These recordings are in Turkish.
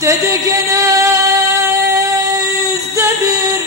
Dede gene yüzde bir,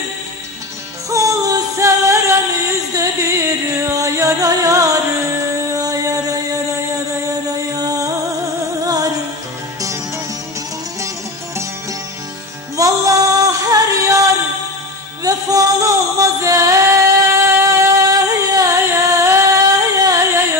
halı severen yüzde bir. Ayar ayar, ayar ayar ayar ayar ayar. Vallahi her yar vefalı olmaz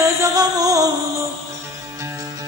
Özağam oğlu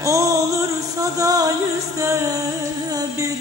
olursa da yüzde bir.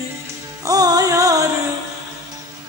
Ayar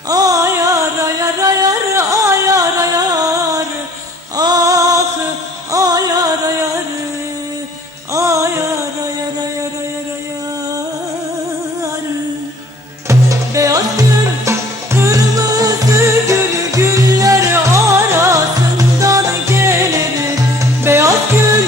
ayar ayar ayar ayar ayar. Ah ayar ayar ayar ayar ayar ayar ayar. Beyaz gül, kırmızı gül, güller arasından gelir. Beyaz gül,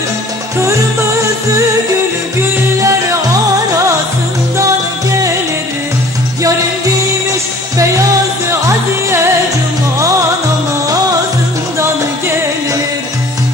kırmızı gül, güller arasından gelir. Yarın giymiş beyaz adiye, cuma namazından gelir.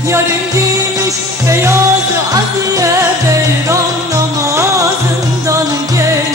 Yarın giymiş beyaz adiye, beyran namazından gelir.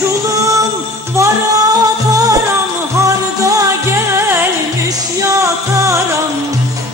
Çulum var ataram, harda gelmiş yataram.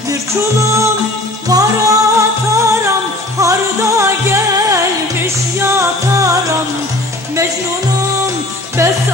Bir çulum var ataram, harda gelmiş yataram. Mecnun'un bes